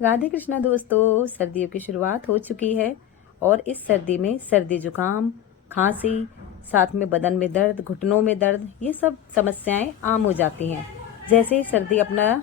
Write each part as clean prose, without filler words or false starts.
राधे कृष्णा दोस्तों, सर्दियों की शुरुआत हो चुकी है और इस सर्दी में सर्दी जुकाम, खांसी, साथ में बदन में दर्द, घुटनों में दर्द, ये सब समस्याएं आम हो जाती हैं। जैसे ही सर्दी अपना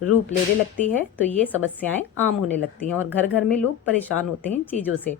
रूप लेने लगती है तो ये समस्याएं आम होने लगती हैं और घर घर में लोग परेशान होते हैं इन चीज़ों से।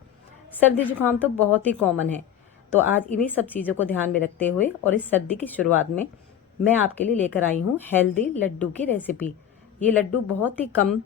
सर्दी जुकाम तो बहुत ही कॉमन है। तो आज इन्हीं सब चीज़ों को ध्यान में रखते हुए और इस सर्दी की शुरुआत में मैं आपके लिए लेकर आई हूँ हेल्दी लड्डू की रेसिपी। ये लड्डू बहुत ही कम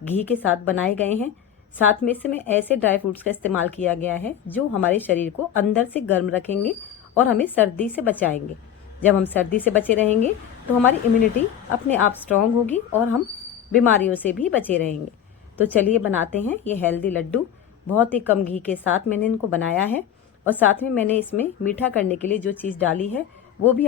घी के साथ बनाए गए हैं। साथ में इसमें ऐसे ड्राई फ्रूट्स का इस्तेमाल किया गया है जो हमारे शरीर को अंदर से गर्म रखेंगे और हमें सर्दी से बचाएंगे। जब हम सर्दी से बचे रहेंगे तो हमारी इम्यूनिटी अपने आप स्ट्रांग होगी और हम बीमारियों से भी बचे रहेंगे। तो चलिए बनाते हैं ये हेल्दी लड्डू। बहुत ही कम घी के साथ मैंने इनको बनाया है और साथ में मैंने इसमें मीठा करने के लिए जो चीज़ डाली है वो भी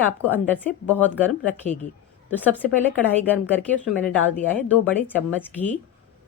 आपको अंदर से बहुत गर्म रखेगी। तो सबसे पहले कढ़ाई गर्म करके उसमें मैंने डाल दिया है 2 बड़े चम्मच घी,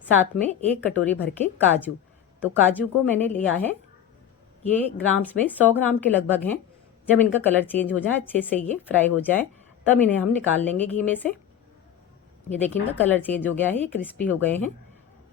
साथ में 1 कटोरी भर के काजू। तो काजू को मैंने लिया है, ये ग्राम्स में 100 ग्राम के लगभग हैं। जब इनका कलर चेंज हो जाए, अच्छे से ये फ्राई हो जाए, तब इन्हें हम निकाल लेंगे घी में से। ये देखिए इनका कलर चेंज हो गया है, ये क्रिस्पी हो गए हैं।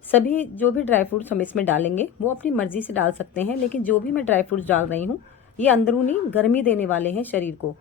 सभी जो भी ड्राई फ्रूट्स हम इसमें डालेंगे वो अपनी मर्जी से डाल सकते हैं, लेकिन जो भी मैं ड्राई फ्रूट्स डाल रही हूँ ये अंदरूनी गर्मी देने वाले हैं शरीर को।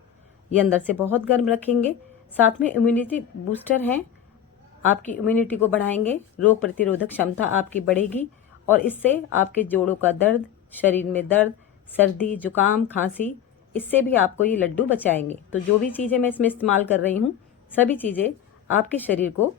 ये अंदर से बहुत गर्म रखेंगे, साथ में इम्यूनिटी बूस्टर हैं, आपकी इम्यूनिटी को बढ़ाएंगे, रोग प्रतिरोधक क्षमता आपकी बढ़ेगी और इससे आपके जोड़ों का दर्द, शरीर में दर्द, सर्दी जुकाम, खांसी, इससे भी आपको ये लड्डू बचाएंगे। तो जो भी चीज़ें मैं इसमें इस्तेमाल कर रही हूँ सभी चीज़ें आपके शरीर को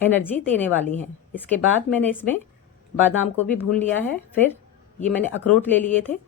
एनर्जी देने वाली हैं। इसके बाद मैंने इसमें बादाम को भी भून लिया है। फिर ये मैंने अखरोट ले लिए थे।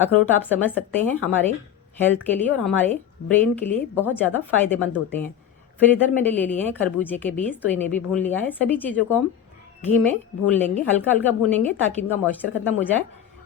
अखरोट आप समझ सकते हैं हमारे हेल्थ के लिए और हमारे ब्रेन के लिए बहुत ज़्यादा फ़ायदेमंद होते हैं। फिर इधर मैंने ले लिए हैं खरबूजे के बीज, तो इन्हें भी भून लिया है। सभी चीज़ों को हम घी में भून लेंगे, हल्का हल्का भूनेंगे ताकि इनका मॉइस्चर ख़त्म हो जाए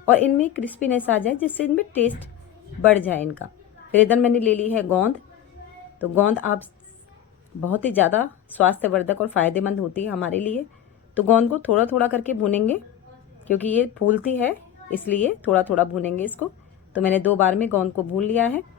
और इनमें क्रिस्पीनेस आ जाए, जिससे इनमें टेस्ट बढ़ जाए इनका। फिर इधर मैंने ले ली है गोंद। तो गोंद आप बहुत ही ज़्यादा स्वास्थ्यवर्धक और फ़ायदेमंद होती है हमारे लिए। तो गोंद को थोड़ा थोड़ा करके भूनेंगे, क्योंकि ये फूलती है इसलिए थोड़ा थोड़ा भूनेंगे इसको। तो मैंने 2 बार में गोंद को भून लिया है।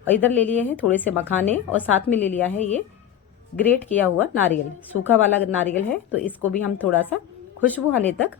और इधर ले लिए हैं थोड़े से मखाने और साथ में ले लिया है ये ग्रेट किया हुआ नारियल, सूखा वाला नारियल है। तो इसको भी हम थोड़ा सा खुशबू आने तक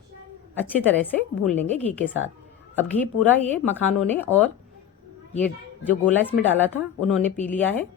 अच्छी तरह से भून लेंगे घी के साथ। अब घी पूरा ये मखानों ने और ये जो गोला इसमें डाला था उन्होंने पी लिया है।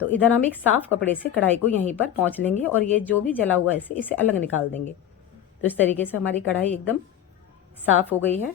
तो इधर हम एक साफ़ कपड़े से कढ़ाई को यहीं पर पोंछ लेंगे और ये जो भी जला हुआ है इसे अलग निकाल देंगे। तो इस तरीके से हमारी कढ़ाई एकदम साफ़ हो गई है।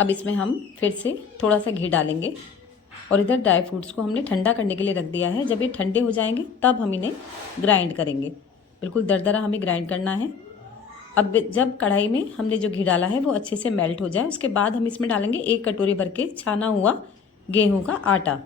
अब इसमें हम फिर से थोड़ा सा घी डालेंगे और इधर ड्राई फ्रूट्स को हमने ठंडा करने के लिए रख दिया है। जब ये ठंडे हो जाएंगे तब हम इन्हें ग्राइंड करेंगे। बिल्कुल दरदरा हमें ग्राइंड करना है। अब जब कढ़ाई में हमने जो घी डाला है वो अच्छे से मेल्ट हो जाए, उसके बाद हम इसमें डालेंगे 1 कटोरी भर के छाना हुआ गेहूँ का आटा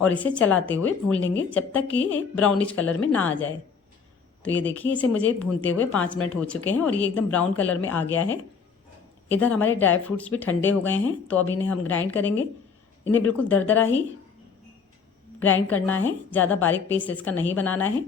और इसे चलाते हुए भून लेंगे जब तक कि ये ब्राउनिश कलर में ना आ जाए। तो ये देखिए इसे मुझे भूनते हुए 5 मिनट हो चुके हैं और ये एकदम ब्राउन कलर में आ गया है। इधर हमारे ड्राई फ्रूट्स भी ठंडे हो गए हैं। तो अब इन्हें हम ग्राइंड करेंगे। इन्हें बिल्कुल दरदरा ही ग्राइंड करना है, ज़्यादा बारीक पेस्ट इसका नहीं बनाना है।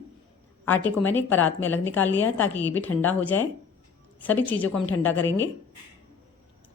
आटे को मैंने एक परात में अलग निकाल लिया है ताकि ये भी ठंडा हो जाए। सभी चीज़ों को हम ठंडा करेंगे।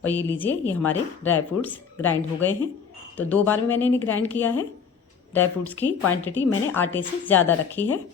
और ये लीजिए, ये हमारे ड्राई फ्रूट्स ग्राइंड हो गए हैं। तो 2 बार में मैंने इन्हें ग्राइंड किया है। ड्राई फ्रूट्स की क्वांटिटी मैंने आटे से ज़्यादा रखी है,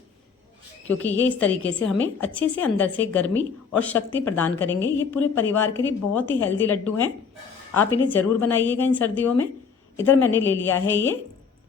क्योंकि ये इस तरीके से हमें अच्छे से अंदर से गर्मी और शक्ति प्रदान करेंगे। ये पूरे परिवार के लिए बहुत ही हेल्दी लड्डू हैं। आप इन्हें ज़रूर बनाइएगा इन सर्दियों में। इधर मैंने ले लिया है ये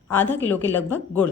आधा किलो के लगभग गुड़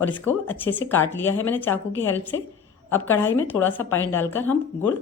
और इसको अच्छे से काट लिया है मैंने चाकू की हेल्प से। अब कढ़ाई में थोड़ा सा पानी डालकर हम गुड़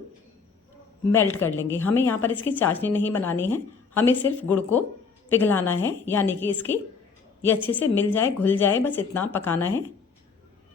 मेल्ट कर लेंगे। हमें यहाँ पर इसकी चाशनी नहीं बनानी है, हमें सिर्फ गुड़ को पिघलाना है, यानी कि इसकी ये अच्छे से मिल जाए, घुल जाए, बस इतना पकाना है।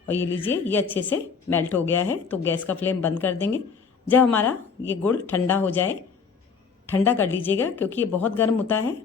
और ये लीजिए, ये अच्छे से मेल्ट हो गया है। तो गैस का फ्लेम बंद कर देंगे। जब हमारा ये गुड़ ठंडा हो जाए, ठंडा कर लीजिएगा क्योंकि ये बहुत गर्म होता है।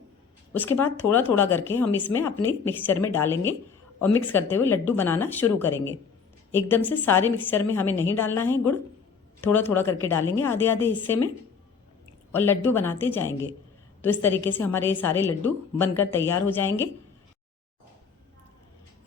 उसके बाद थोड़ा थोड़ा करके हम इसमें अपने मिक्सचर में डालेंगे और मिक्स करते हुए लड्डू बनाना शुरू करेंगे। एकदम से सारे मिक्सचर में हमें नहीं डालना है गुड़, थोड़ा थोड़ा करके डालेंगे आधे आधे हिस्से में और लड्डू बनाते जाएंगे। तो इस तरीके से हमारे ये सारे लड्डू बनकर तैयार हो जाएंगे।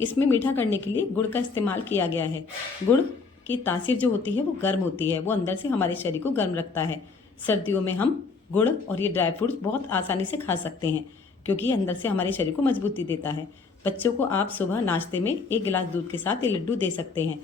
इसमें मीठा करने के लिए गुड़ का इस्तेमाल किया गया है। गुड़ की तासीर जो होती है वो गर्म होती है, वो अंदर से हमारे शरीर को गर्म रखता है। सर्दियों में हम गुड़ और ये ड्राई फ्रूट्स बहुत आसानी से खा सकते हैं, क्योंकि ये अंदर से हमारे शरीर को मजबूती देता है। बच्चों को आप सुबह नाश्ते में 1 गिलास दूध के साथ ये लड्डू दे सकते हैं।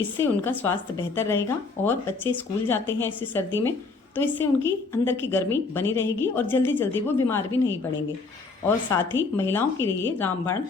इससे उनका स्वास्थ्य बेहतर रहेगा और बच्चे स्कूल जाते हैं इस सर्दी में, तो इससे उनकी अंदर की गर्मी बनी रहेगी और जल्दी जल्दी वो बीमार भी नहीं पड़ेंगे। और साथ ही महिलाओं के लिए रामबाण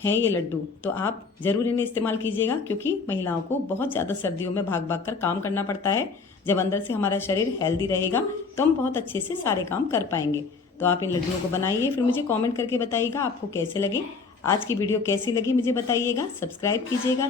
हैं ये लड्डू, तो आप ज़रूर इन्हें इस्तेमाल कीजिएगा, क्योंकि महिलाओं को बहुत ज़्यादा सर्दियों में भाग भाग कर काम करना पड़ता है। जब अंदर से हमारा शरीर हेल्दी रहेगा तो हम बहुत अच्छे से सारे काम कर पाएंगे। तो आप इन लड्डुओं को बनाइए, फिर मुझे कमेंट करके बताइएगा आपको कैसे लगे। आज की वीडियो कैसी लगी मुझे बताइएगा, सब्सक्राइब कीजिएगा।